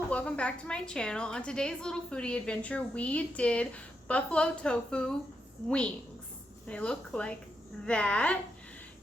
y'all, welcome back to my channel. On today's little foodie adventure, we did buffalo tofu wings. They look like that.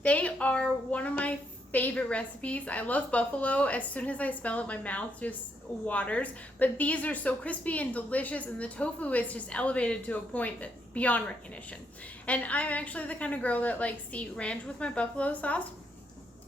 They are one of my favorite recipes. I love buffalo. As soon as I smell it, my mouth just waters. But these are so crispy and delicious, and the tofu is just elevated to a point that's beyond recognition. And I'm actually the kind of girl that likes to eat ranch with my buffalo sauce.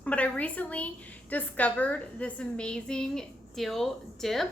But I recently discovered this amazing dill dip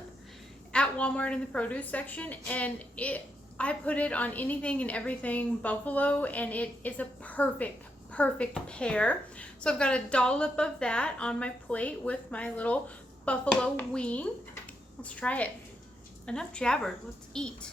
at Walmart in the produce section, and I put it on anything and everything buffalo, and it is a perfect pair. So I've got a dollop of that on my plate with my little buffalo wing. Let's try it. Enough jabbered, let's eat.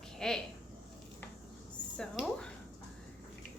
Okay, so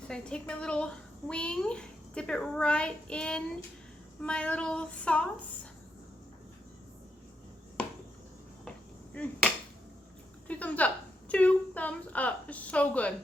I take my little wing, dip it right in my little sauce. Two thumbs up. 2 thumbs up. It's so good.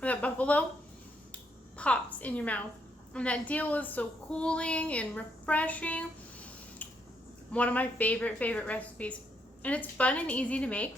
That buffalo pops in your mouth. And that dill is so cooling and refreshing. One of my favorite recipes. And it's fun and easy to make.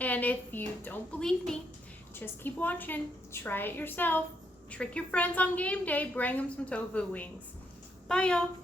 And if you don't believe me, just keep watching. Try it yourself. Trick your friends on game day. Bring them some tofu wings. Bye, y'all.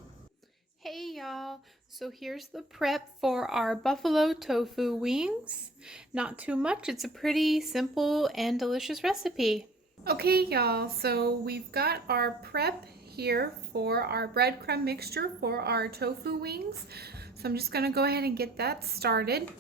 Hey, y'all. So here's the prep for our buffalo tofu wings. Not too much. It's a pretty simple and delicious recipe. Okay, y'all. So we've got our prep here for our breadcrumb mixture for our tofu wings. So I'm just going to go ahead and get that started.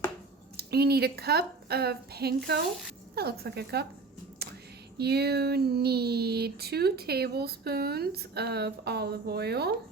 You need a cup of panko. That looks like a cup. You need 2 tablespoons of olive oil.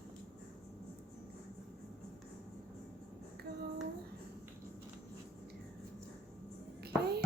Okay,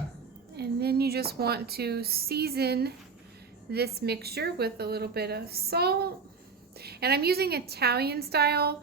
and then you just want to season this mixture with a little bit of salt. And I'm using Italian style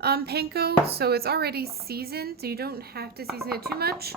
panko, so it's already seasoned, so you don't have to season it too much.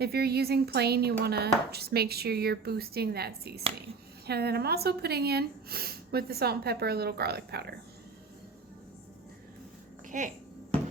If you're using plain, you want to just make sure you're boosting that seasoning. And then I'm also putting in, with the salt and pepper, a little garlic powder. Okay,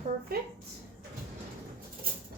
perfect.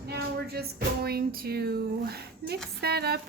Now we're just going to mix that up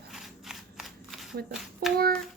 with a fork,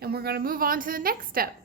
and we're going to move on to the next step.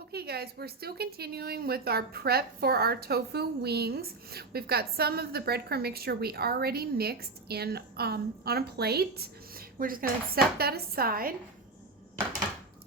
Okay guys, we're still continuing with our prep for our tofu wings. We've got some of the breadcrumb mixture we already mixed in on a plate. We're just going to set that aside,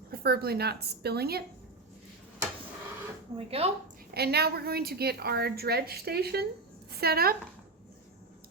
preferably not spilling it. There we go. And now we're going to get our dredge station set up.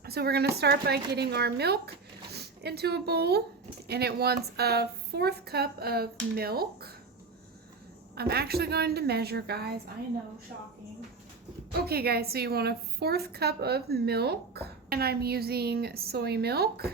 So we're going to start by getting our milk into a bowl, and it wants a 1/4 cup of milk. I'm actually going to measure, guys. I know, shocking. Okay guys, so you want a 1/4 cup of milk, and I'm using soy milk.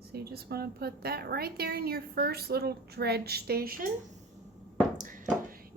So you just want to put that right there in your first little dredge station.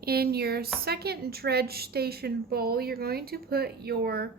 In your second dredge station bowl, you're going to put your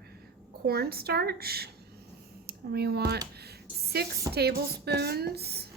cornstarch. And we want 6 tablespoons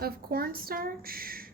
of cornstarch.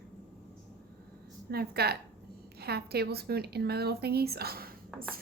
And I've got 1/2 tablespoon in my little thingy, so let's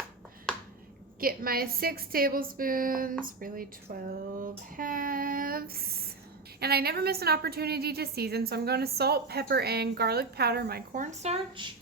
get my 6 tablespoons, really 12 halves. And I never miss an opportunity to season, so I'm going to salt, pepper, and garlic powder my cornstarch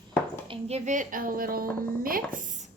and give it a little mix.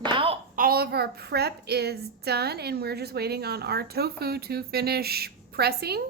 Now all of our prep is done, and we're just waiting on our tofu to finish pressing.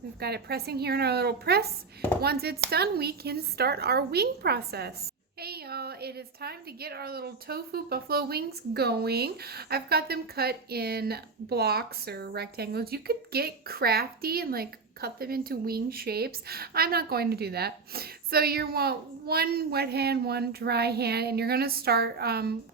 We've got it pressing here in our little press. Once it's done, we can start our wing process. Hey y'all, it is time to get our little tofu buffalo wings going. I've got them cut in blocks or rectangles. You could get crafty and like cut them into wing shapes. I'm not going to do that. So you want 1 wet hand, 1 dry hand, and you're gonna start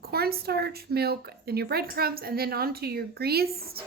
cornstarch, milk, then your breadcrumbs, and then onto your greased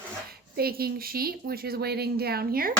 baking sheet, which is waiting down here.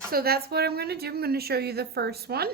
So that's what I'm going to do. I'm going to show you the first one.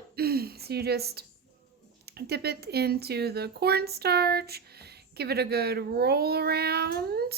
So you just dip it into the cornstarch, give it a good roll around.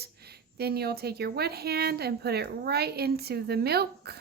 Then you'll take your wet hand and put it right into the milk.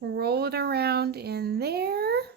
Roll it around in there.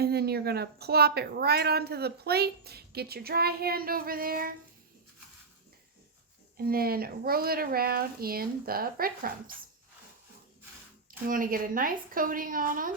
And then you're gonna plop it right onto the plate. Get your dry hand over there. And then roll it around in the breadcrumbs. You wanna get a nice coating on them.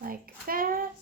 Like that.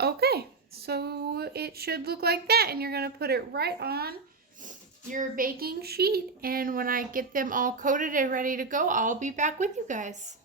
Okay, so it should look like that. And you're gonna put it right on your baking sheet, and when I get them all coated and ready to go, I'll be back with you guys.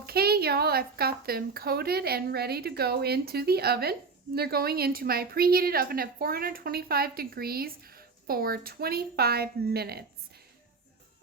Okay, y'all, I've got them coated and ready to go into the oven. They're going into my preheated oven at 425 degrees for 25 minutes.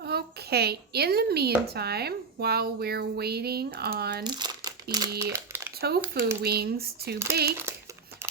Okay, in the meantime, while we're waiting on the tofu wings to bake,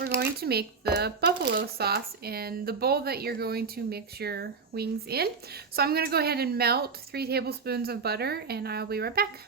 we're going to make the buffalo sauce in the bowl that you're going to mix your wings in. So I'm going to go ahead and melt 3 tablespoons of butter, and I'll be right back.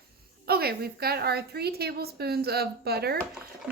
Okay, we've got our 3 tablespoons of butter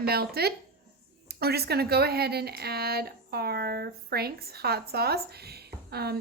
melted. We're just going to go ahead and add our Franks hot sauce.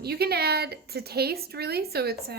You can add to taste, really, so it's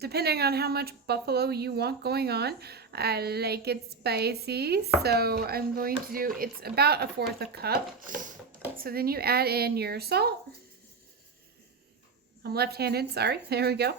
depending on how much buffalo you want going on. I like it spicy, so I'm going to do, it's about 1/4 cup. So then you add in your salt. I'm left-handed, sorry, there we go.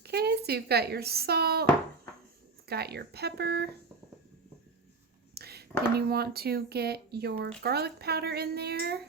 Okay, so you've got your salt, got your pepper. Then you want to get your garlic powder in there.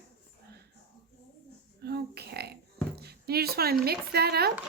Okay. And you just want to mix that up.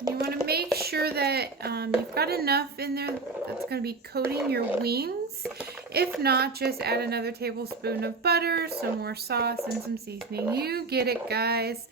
And you want to make sure that you've got enough in there that's going to be coating your wings. If not, just add another tablespoon of butter, some more sauce, and some seasoning. You get it, guys.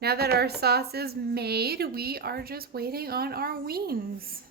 Now that our sauce is made, we are just waiting on our wings.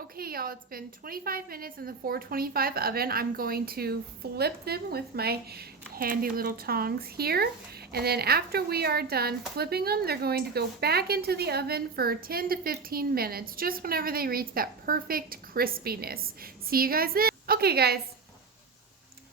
Okay, y'all, it's been 25 minutes in the 425 oven. I'm going to flip them with my handy little tongs here. And then after we are done flipping them, they're going to go back into the oven for 10 to 15 minutes, just whenever they reach that perfect crispiness. See you guys then. Okay, guys,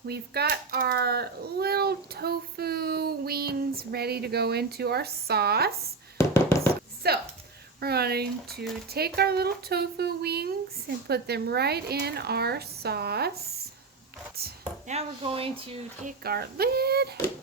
we've got our little tofu wings ready to go into our sauce. So, we're going to take our little tofu wings and put them right in our sauce. Now we're going to take our lid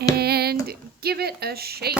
and give it a shake.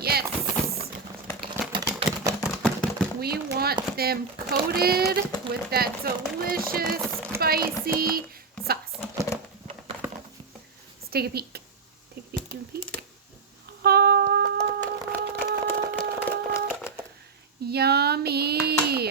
Yes. We want them coated with that delicious, spicy sauce. Let's take a peek. Take a peek, give a peek. Yummy!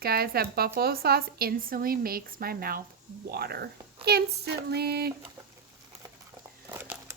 Guys, that buffalo sauce instantly makes my mouth water. Instantly.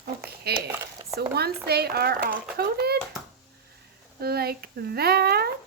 Okay, so once they are all coated, like that,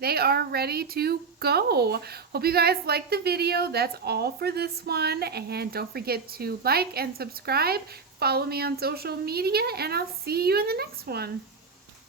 they are ready to go. Hope you guys liked the video. That's all for this one. And don't forget to like and subscribe. Follow me on social media, and I'll see you in the next one.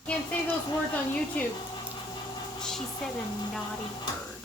Can't say those words on YouTube. She said a naughty word.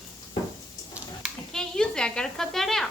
I can't use that. I gotta cut that out.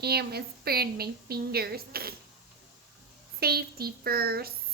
Almost burned my fingers. Safety first.